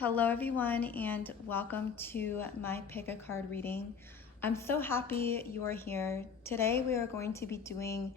Hello, everyone, and welcome to my pick a card reading. I'm so happy you are here. Today, we are going to be doing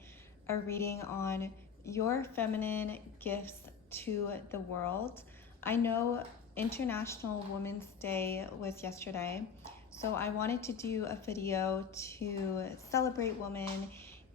a reading on your feminine gifts to the world. I know International Women's Day was yesterday, so I wanted to do a video to celebrate women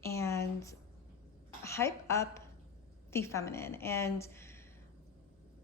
and hype up the feminine and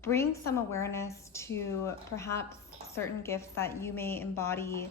bring some awareness to perhaps certain gifts that you may embody.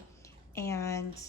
And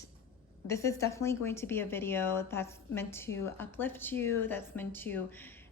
this is definitely going to be a video that's meant to uplift you, that's meant to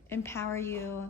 empower you.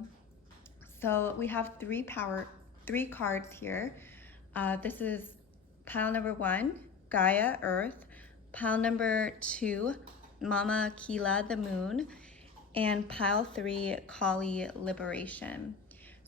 So we have three cards here. This is pile number 1, Gaia, Earth. Pile number 2, Mama Kila, the Moon. And pile 3, Kali, Liberation.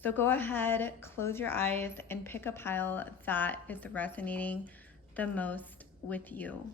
So go ahead, close your eyes, and pick a pile that is resonating the most with you.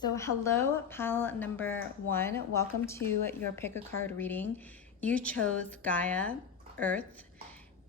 So hello, pile number 1. Welcome to your pick a card reading. You chose Gaia, Earth,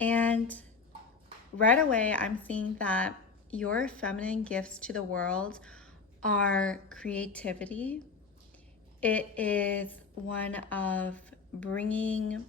and right away I'm seeing that your feminine gifts to the world are creativity. It is one of bringing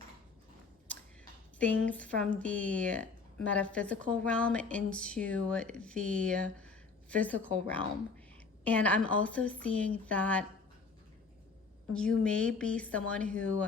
things from the metaphysical realm into the physical realm. And I'm also seeing that you may be someone who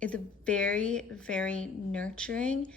is very, very nurturing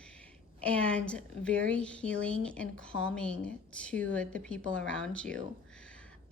and very healing and calming to the people around you.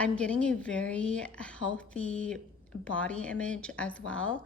I'm getting a very healthy body image as well.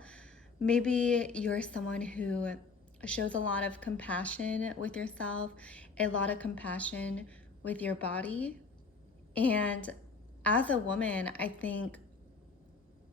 Maybe you're someone who shows a lot of compassion with yourself, a lot of compassion with your body. And as a woman, I think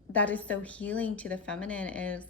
that is so healing to the feminine is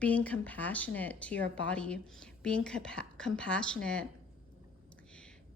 being compassionate to your body, being compassionate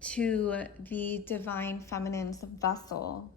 to the divine feminine's vessel.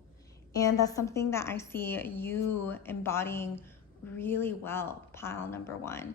And that's something that I see you embodying really well, pile number 1.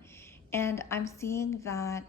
And I'm seeing that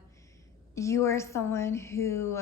you are someone who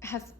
has,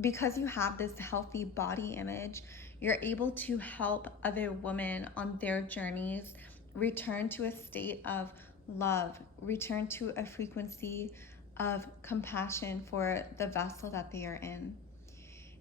because you have this healthy body image, you're able to help other women on their journeys return to a state of love, return to a frequency of compassion for the vessel that they are in.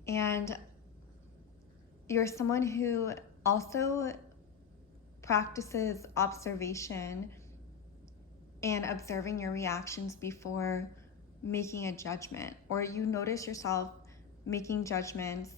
And you're someone who also practices observation and observing your reactions before making a judgment, or you notice yourself making judgments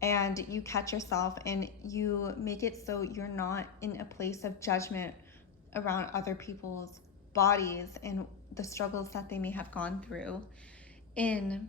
and you catch yourself and you make it so you're not in a place of judgment around other people's bodies and the struggles that they may have gone through in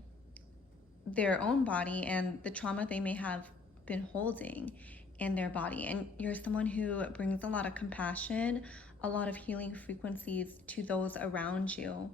their own body and the trauma they may have been holding in their body. And you're someone who brings a lot of compassion, a lot of healing frequencies to those around you.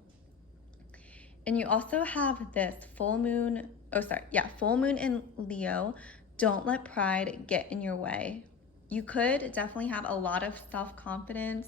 And you also have this full moon in Leo. Don't let pride get in your way. You could definitely have a lot of self-confidence,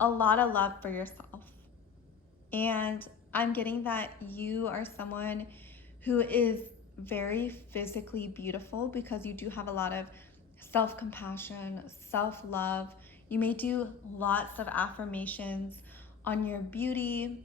a lot of love for yourself. And I'm getting that you are someone who is very physically beautiful because you do have a lot of self-compassion, self-love. You may do lots of affirmations on your beauty.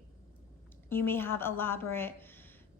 You may have elaborate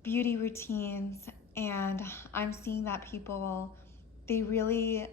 beauty routines, and I'm seeing that people, they really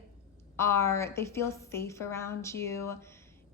they feel safe around you.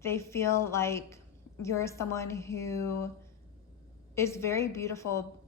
They feel like you're someone who is very beautiful,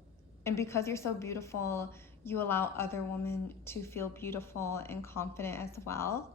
and because you're so beautiful, you allow other women to feel beautiful and confident as well.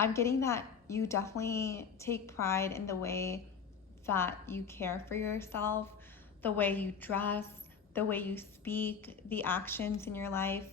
I'm getting that you definitely take pride in the way that you care for yourself, the way you dress, the way you speak, the actions in your life.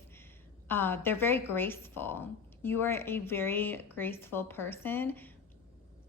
They're very graceful. You are a very graceful person,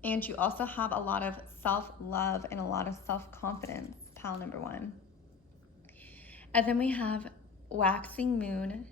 and you also have a lot of self-love and a lot of self-confidence, pile number 1. And then we have waxing moon.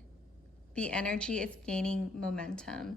The energy is gaining momentum.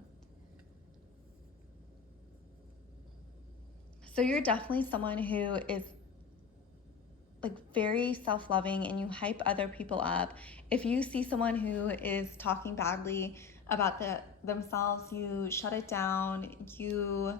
So you're definitely someone who is like very self-loving and you hype other people up. If you see someone who is talking badly about themselves, you shut it down. You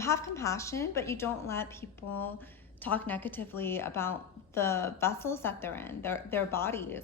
have compassion, but you don't let people talk negatively about the vessels that they're in, their bodies.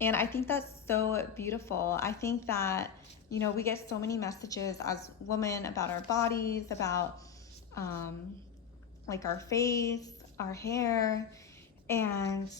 And I think that's so beautiful. I think that, we get so many messages as women about our bodies, about um, like our face, our hair, and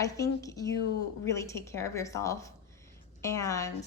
I think you really take care of yourself. And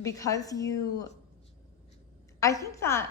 because I think that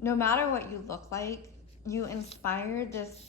no matter what you look like, you inspire this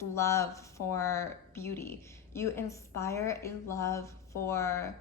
love for beauty. You inspire a love for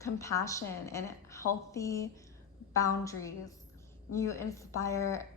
compassion and healthy boundaries. You inspire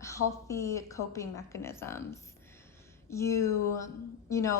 healthy coping mechanisms.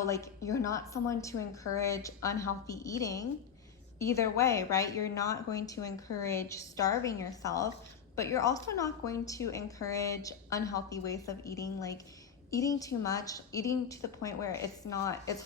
Like you're not someone to encourage unhealthy eating either way, right? You're not going to encourage starving yourself, but you're also not going to encourage unhealthy ways of eating, like eating too much, eating to the point where it's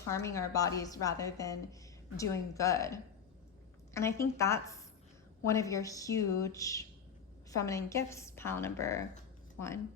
harming our bodies rather than doing good. And I think that's one of your huge feminine gifts, pile number 1.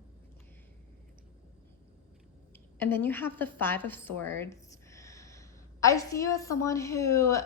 And then you have the 5 of Swords. I see you as someone who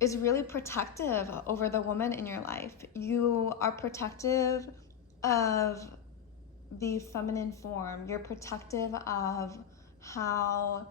is really protective over the woman in your life. You are protective of the feminine form. You're protective of how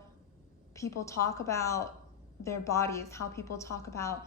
people talk about their bodies, how people talk about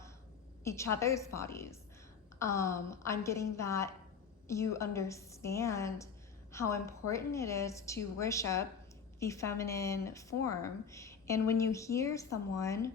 each other's bodies. I'm getting that you understand how important it is to worship the feminine form. And when you hear someone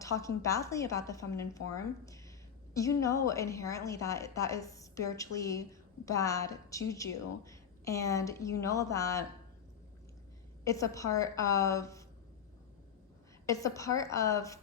talking badly about the feminine form, you know inherently that that is spiritually bad juju. And you know that it's a part of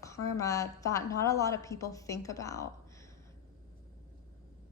karma that not a lot of people think about.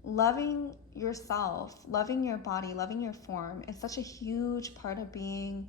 Loving yourself, loving your body, loving your form is such a huge part of being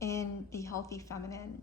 in the healthy feminine.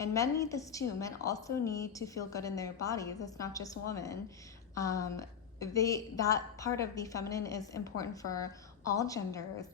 And men need this too. Men also need to feel good in their bodies. It's not just women. That part of the feminine is important for all genders.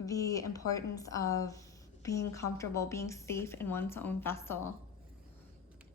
The importance of being comfortable, being safe in one's own vessel.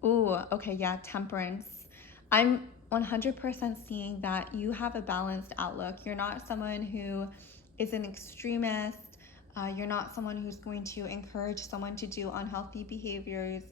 Ooh, okay, yeah, Temperance. I'm 100% seeing that you have a balanced outlook. You're not someone who is an extremist. You're not someone who's going to encourage someone to do unhealthy behaviors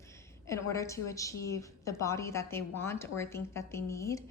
in order to achieve the body that they want or think that they need.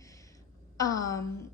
And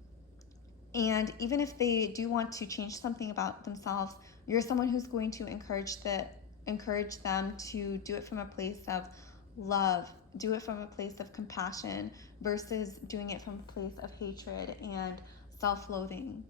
even if they do want to change something about themselves, you're someone who's going to encourage them to do it from a place of love, do it from a place of compassion versus doing it from a place of hatred and self-loathing.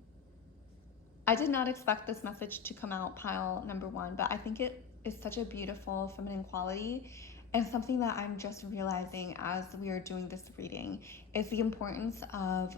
I did not expect this message to come out, pile number 1, but I think it is such a beautiful feminine quality, and something that I'm just realizing as we are doing this reading is the importance of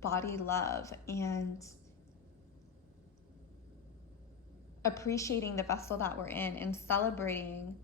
body love and appreciating the vessel that we're in and celebrating,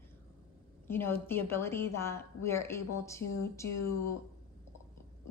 the ability that we are able to do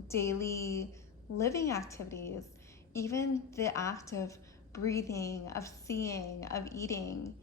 daily living activities, even the act of breathing, of seeing, of eating.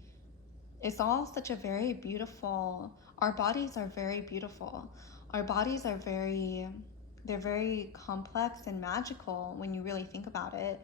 It's all such a very beautiful, our bodies are very beautiful. Our bodies are they're very complex and magical when you really think about it.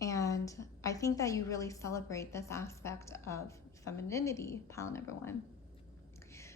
And I think that you really celebrate this aspect of femininity, pile number 1.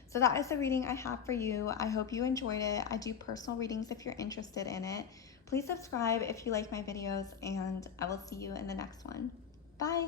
So that is the reading I have for you. I hope you enjoyed it. I do personal readings if you're interested in it. Please subscribe if you like my videos, and I will see you in the next one. Bye.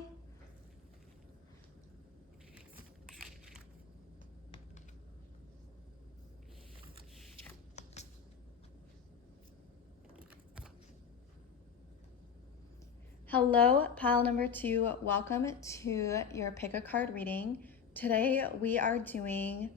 Hello, pile number 2. Welcome to your pick a card reading. Today we are doing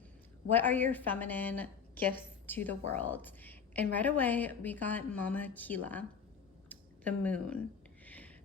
what are your feminine gifts to the world? And right away we got Mama Kila, the moon.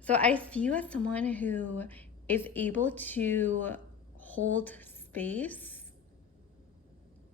So I see you as someone who is able to hold space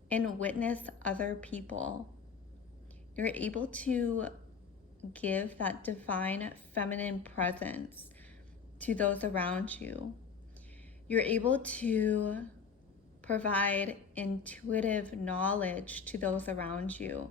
and witness other people. You're able to give that divine feminine presence to those around you. You're able to provide intuitive knowledge to those around you,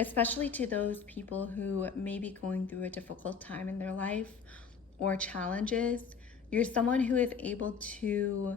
especially to those people who may be going through a difficult time in their life or challenges. You're someone who is able to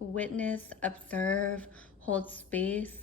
witness, observe, hold space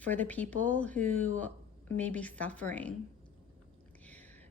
for the people who may be suffering.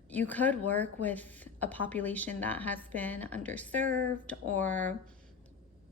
You could work with a population that has been underserved or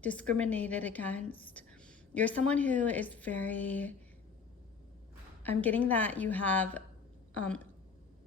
discriminated against. You're someone who is I'm getting that you have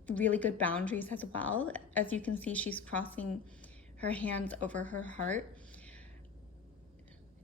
really good boundaries as well. As you can see, she's crossing her hands over her heart.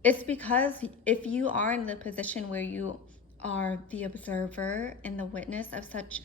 It's because if you are in the position where you are the observer and the witness of such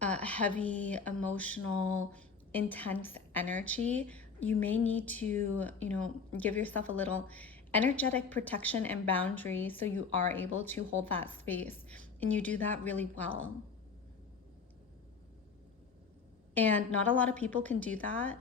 heavy, emotional, intense energy, you may need to, give yourself a little energetic protection and boundary so you are able to hold that space. And you do that really well. And not a lot of people can do that.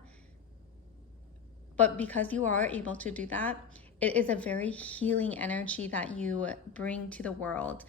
But because you are able to do that, it is a very healing energy that you bring to the world.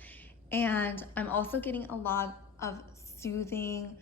And I'm also getting a lot of soothing,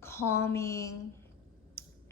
calming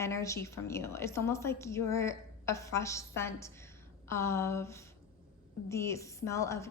energy from you. It's almost like you're a fresh scent of the smell of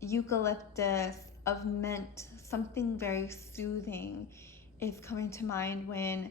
eucalyptus, of mint, something very soothing is coming to mind when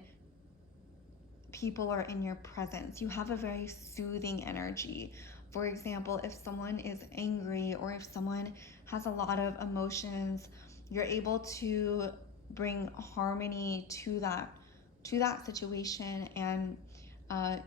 people are in your presence. You have a very soothing energy. For example, if someone is angry or if someone has a lot of emotions, you're able to bring harmony to that situation. And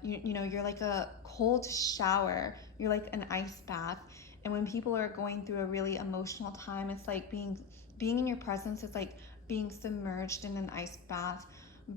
you're like a cold shower. You're like an ice bath. And when people are going through a really emotional time, it's like being in your presence is like being submerged in an ice bath,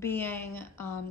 being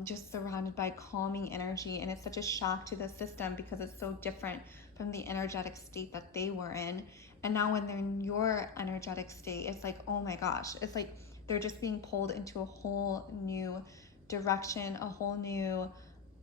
just surrounded by calming energy. And it's such a shock to the system because it's so different from the energetic state that they were in. And now when they're in your energetic state, it's like, oh my gosh, it's like they're just being pulled into a whole new direction, a whole new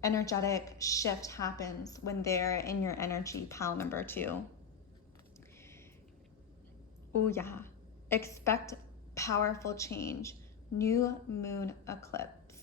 energetic shift happens when they're in your energy, pile number 2. Oh yeah, expect powerful change, new moon eclipse.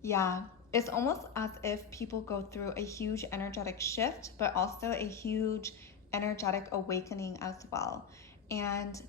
Yeah, it's almost as if people go through a huge energetic shift, but also a huge energetic awakening as well. And,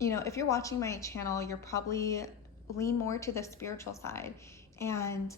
if you're watching my channel, you're probably lean more to the spiritual side. And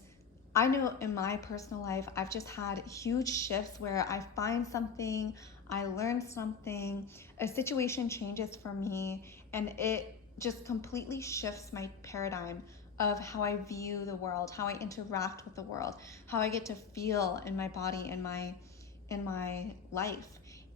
I know in my personal life, I've just had huge shifts where I find something, I learn something, a situation changes for me, and it just completely shifts my paradigm of how I view the world, how I interact with the world, how I get to feel in my body, in my life.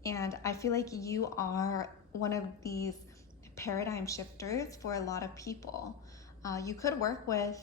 And I feel like you are one of these paradigm shifters for a lot of people. You could work with,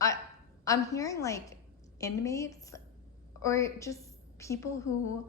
I'm hearing like inmates or just people who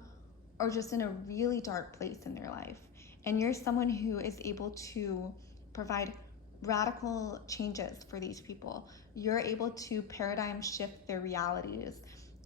are just in a really dark place in their life. And you're someone who is able to provide radical changes for these people. You're able to paradigm shift their realities.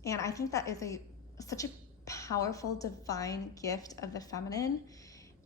And I think that is such a powerful divine gift of the feminine.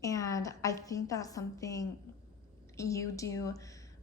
And I think that's something you do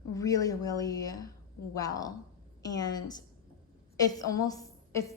really, really well. And it's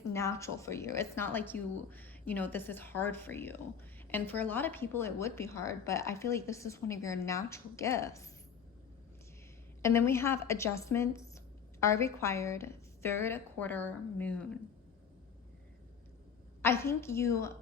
natural for you. It's not like this is hard for you. And for a lot of people it would be hard, but I feel like this is one of your natural gifts. And then we have adjustments are required, third quarter moon. I think your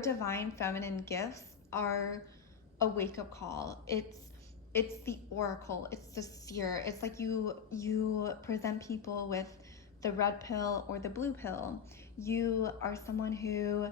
divine feminine gifts are a wake-up call. It's the oracle, it's the seer. It's like you present people with the red pill or the blue pill. You are someone who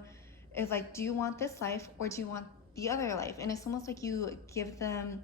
is like, do you want this life or do you want the other life? And it's almost like you give them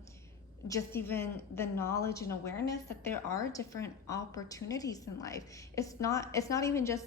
just even the knowledge and awareness that there are different opportunities in life. It's not even just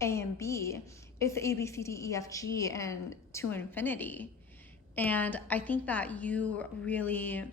A and B. It's A, B, C, D, E, F, G, and to infinity. And I think that you really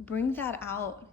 bring that out.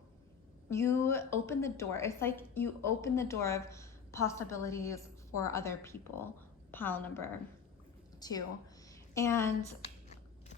You open the door. It's like you open the door of possibilities for other people, pile number 2. And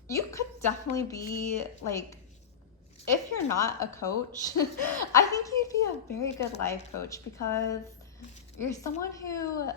you could definitely be like, if you're not a coach, I think you'd be a very good life coach, because you're someone who,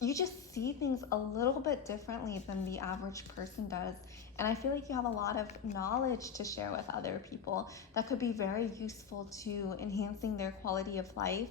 you just see things a little bit differently than the average person does. And I feel like you have a lot of knowledge to share with other people that could be very useful to enhancing their quality of life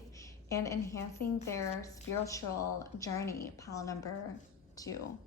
and enhancing their spiritual journey, pile number 2.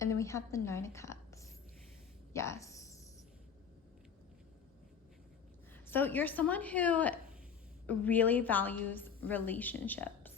And then we have the 9 of Cups. Yes. So you're someone who really values relationships,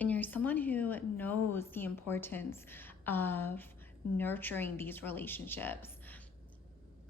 and you're someone who knows the importance of nurturing these relationships.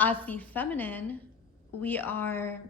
As the feminine, we are,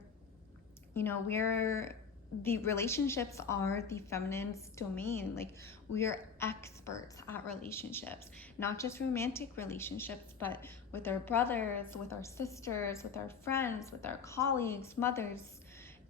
the relationships are the feminine's domain. Like, we are experts at relationships, not just romantic relationships, but with our brothers, with our sisters, with our friends, with our colleagues, mothers,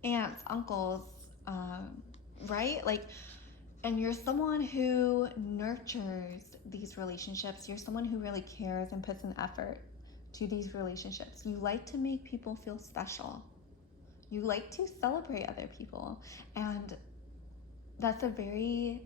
aunts, uncles, right? Like, and you're someone who nurtures these relationships. You're someone who really cares and puts an effort to these relationships. You like to make people feel special. You like to celebrate other people. And that's a very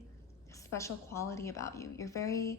special quality about you. You're very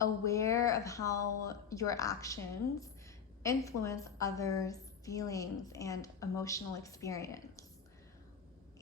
aware of how your actions influence others' feelings and emotional experience.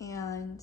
And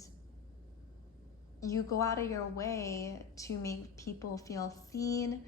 you go out of your way to make people feel seen,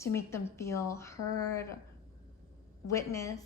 to make them feel heard, witnessed.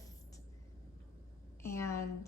And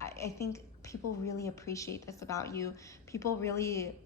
I think people really appreciate this about you. People really,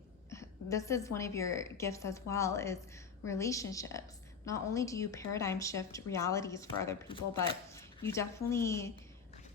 this is one of your gifts as well, is relationships. Not only do you paradigm shift realities for other people, but you definitely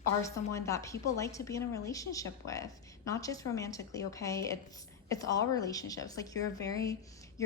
are someone that people like to be in a relationship with, not just romantically, okay? It's all relationships. Like, your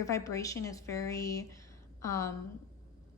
vibration is very,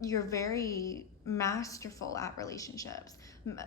you're very masterful at relationships.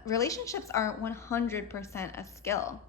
Relationships are 100% a skill,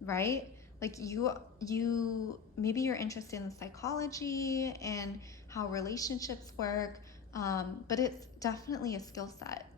right? Like, maybe you're interested in psychology and how relationships work, but it's definitely a skill set,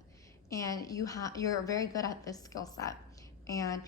and you're very good at this skill set, and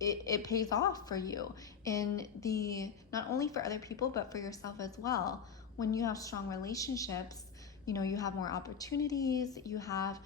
it pays off for you in the, not only for other people but for yourself as well. When you have strong relationships, you have more opportunities, you have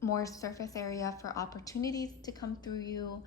more surface area for opportunities to come through you,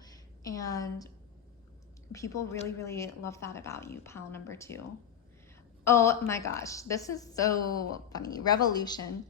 and people really, really love that about you, pile number 2. Oh my gosh, this is so funny. Revolution.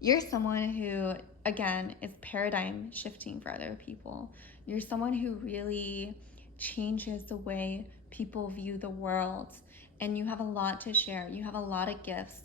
You're someone who, again, is paradigm shifting for other people. You're someone who really changes the way people view the world, and you have a lot to share. You have a lot of gifts,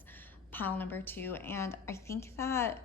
pile number 2. And I think that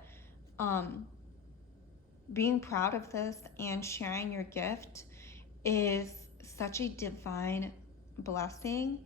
being proud of this and sharing your gift is such a divine blessing.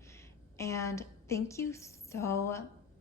And thank you so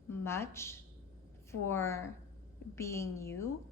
much for being you,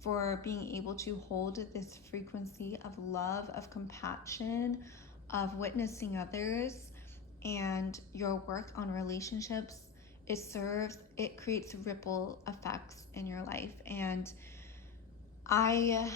for being able to hold this frequency of love, of compassion, of witnessing others. And your work on relationships, it creates ripple effects in your life. And I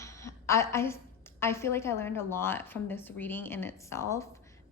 I I feel like I learned a lot from this reading in itself.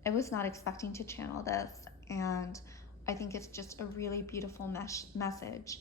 I was not expecting to channel this, and I think it's just a really beautiful message.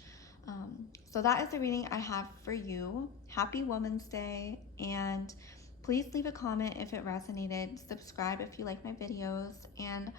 So that is the reading I have for you. Happy Women's Day, and please leave a comment if it resonated. Subscribe if you like my videos, and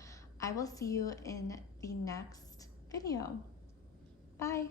I will see you in the next video. Bye.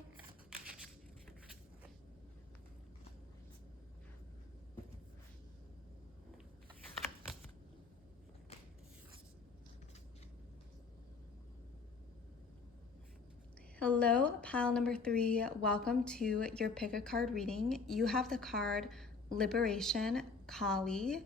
Hello, pile number 3. Welcome to your pick a card reading. You have the card Liberation, Kali,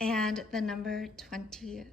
and the number 26.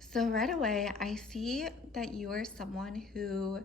So right away, I see that you are someone who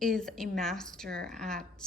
is a master at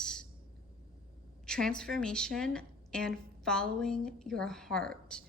transformation and following your heart.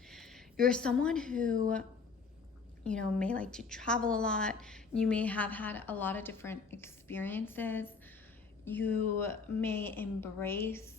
You're someone who may like to travel a lot. You may have had a lot of different experiences. You may embrace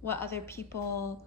what other people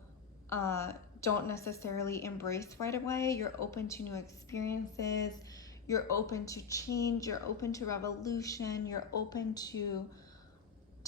don't necessarily embrace right away. You're open to new experiences. You're open to change. You're open to revolution. You're open to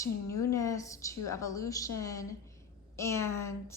newness, to evolution. And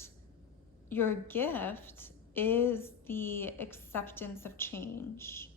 your gift is the acceptance of change.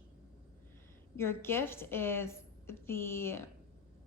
Your gift is the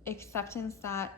acceptance that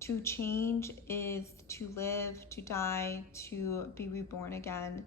to change is to live, to die, to be reborn again.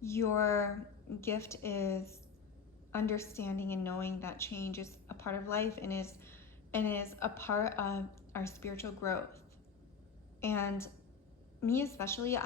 Your gift is understanding and knowing that change is a part of life and is a part of our spiritual growth. And me especially,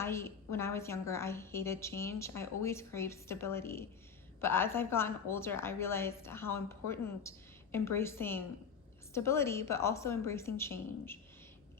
when I was younger, I hated change. I always craved stability. But as I've gotten older, I realized how important embracing stability, but also embracing change.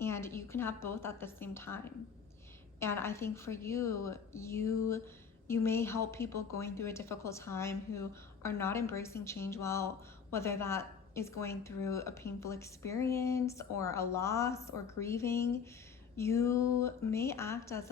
And you can have both at the same time. And I think for you may help people going through a difficult time who are not embracing change well, whether that is going through a painful experience or a loss or grieving. You may act as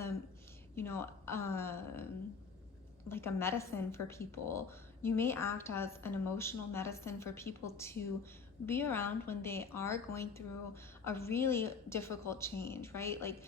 like a medicine for people. You may act as an emotional medicine for people to be around when they are going through a really difficult change, right? Like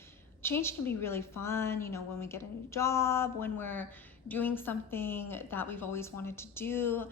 change can be really fun, when we get a new job, when we're doing something that we've always wanted to do.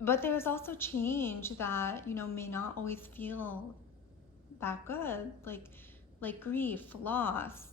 But there's also change that, may not always feel that good, like grief, loss.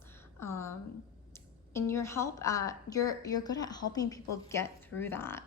And you're good at helping people get through that.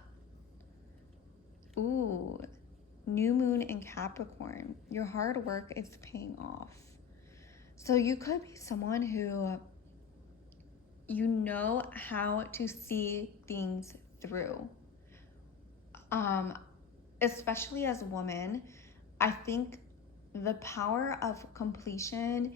Ooh, new moon in Capricorn. Your hard work is paying off. So you could be someone who know how to see things through. Especially as a woman, I think the power of completion,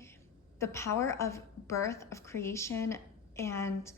the power of birth, of creation, and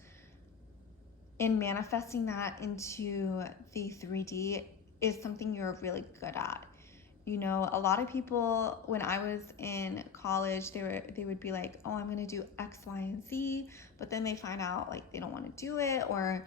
in manifesting that into the 3D is something you're really good at. A lot of people, when I was in college, they would be like, oh, I'm going to do X, Y, and Z, but then they find out like they don't want to do it, or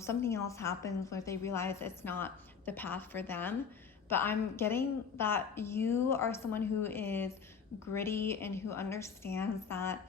something else happens where they realize it's not the path for them. But I'm getting that you are someone who is gritty and who understands that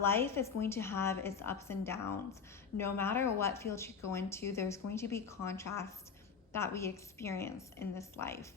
life is going to have its ups and downs. No matter what field you go into, there's going to be contrast that we experience in this life.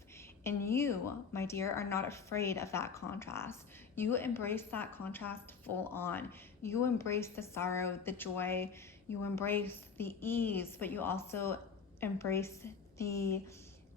And you, my dear, are not afraid of that contrast. You embrace that contrast full on. You embrace the sorrow, the joy, you embrace the ease, but you also embrace the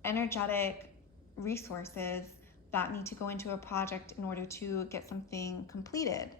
energetic resources that need to go into a project in order to get something completed.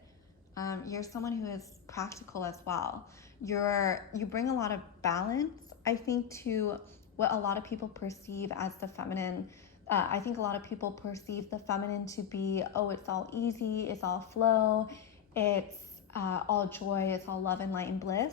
You're someone who is practical as well. You bring a lot of balance, I think, to what a lot of people perceive as the feminine. I think a lot of people perceive the feminine to be, oh, it's all easy, it's all flow, it's all joy, it's all love and light and bliss.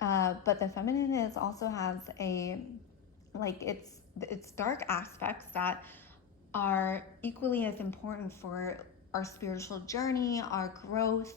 But the feminine also has its dark aspects that are equally as important for our spiritual journey, our growth,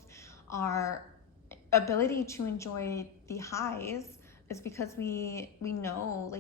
our ability to enjoy the highs, is because we know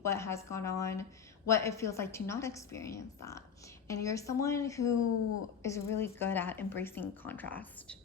what has gone on, what it feels like to not experience that. And you're someone who is really good at embracing contrast.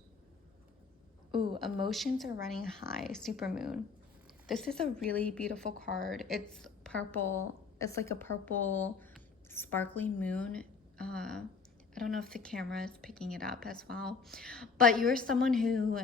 Ooh, emotions are running high, supermoon. This is a really beautiful card. It's purple. It's like a purple sparkly moon. I don't know if the camera is picking it up as well, but you're someone who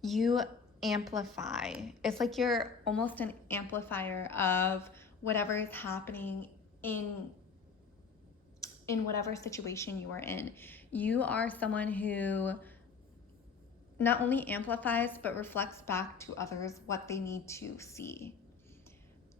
you amplify. It's like you're almost an amplifier of whatever is happening in in whatever situation you are in. You are someone who not only amplifies but reflects back to others what they need to see.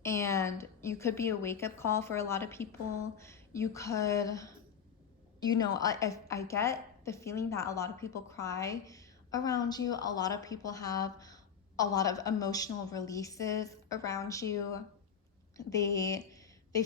And you could be a wake-up call for a lot of people. You could, I get the feeling that a lot of people cry around you. A lot of people have a lot of emotional releases around you. They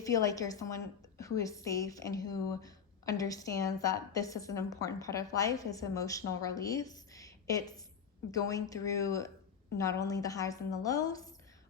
feel like you're someone who is safe and who understands that this is an important part of life, is emotional release. It's going through not only the highs and the lows,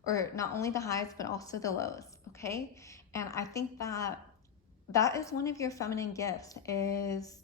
or not only the highs, but also the lows, okay? And I think that is one of your feminine gifts, is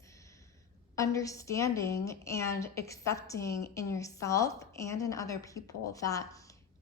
understanding and accepting in yourself and in other people that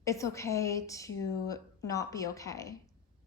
it's okay to not be okay,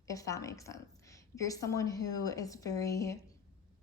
if that makes sense. You're someone who is very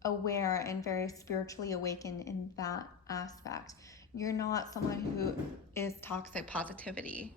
aware and very spiritually awakened in that aspect. You're not someone who is toxic positivity.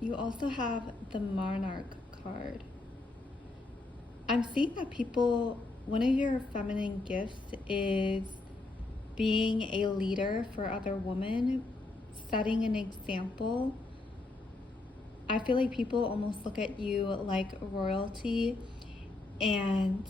You also have the Monarch card. I'm seeing that one of your feminine gifts is being a leader for other women, setting an example. I feel like people almost look at you like royalty. And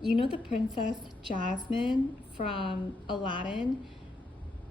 you know the Princess Jasmine from Aladdin?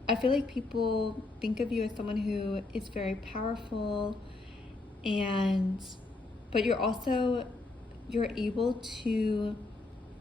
I feel like people think of you as someone who is very powerful, but you're able to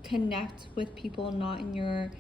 connect with people not in your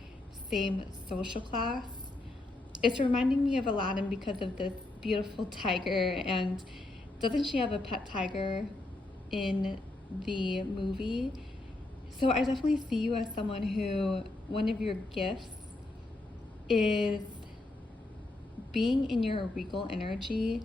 same social class. It's reminding me of Aladdin because of this beautiful tiger, and doesn't she have a pet tiger in the movie? So I definitely see you as someone who, one of your gifts is being in your regal energy.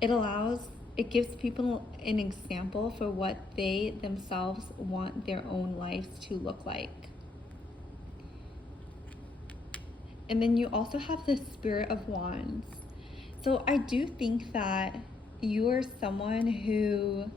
It gives people an example for what they themselves want their own lives to look like. And then you also have the Spirit of Wands. So I do think that you are someone who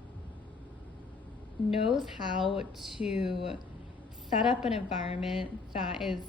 knows how to set up an environment that is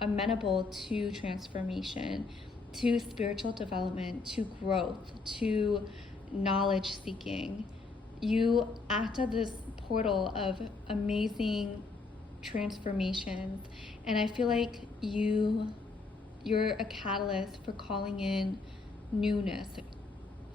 amenable to transformation, to spiritual development, to growth, to knowledge seeking. You act as this portal of amazing transformations, and I feel like you're a catalyst for calling in newness,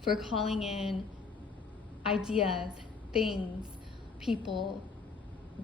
for calling in ideas, things, people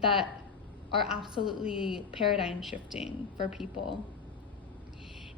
that are absolutely paradigm shifting for people.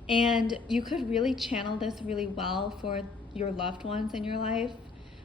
And you could really channel this really well for your loved ones in your life,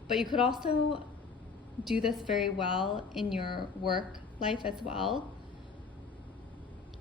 but you could also do this very well in your work life as well.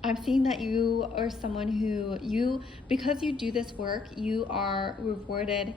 I'm seeing that you are someone who, because you do this work, you are rewarded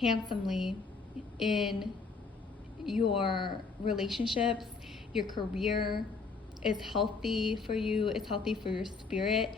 handsomely in your relationships. Your career is healthy for you, it's healthy for your spirit.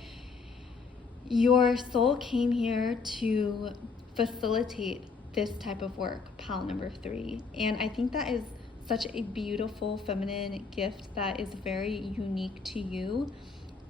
Your soul came here to facilitate this type of work, pile number 3. And I think that is such a beautiful feminine gift that is very unique to you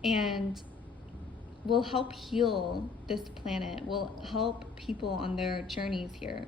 and will help heal this planet, will help people on their journeys here.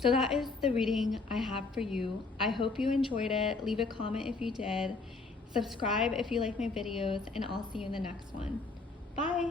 So that is the reading I have for you. I hope you enjoyed it. Leave a comment if you did. Subscribe if you like my videos, and I'll see you in the next one. Bye!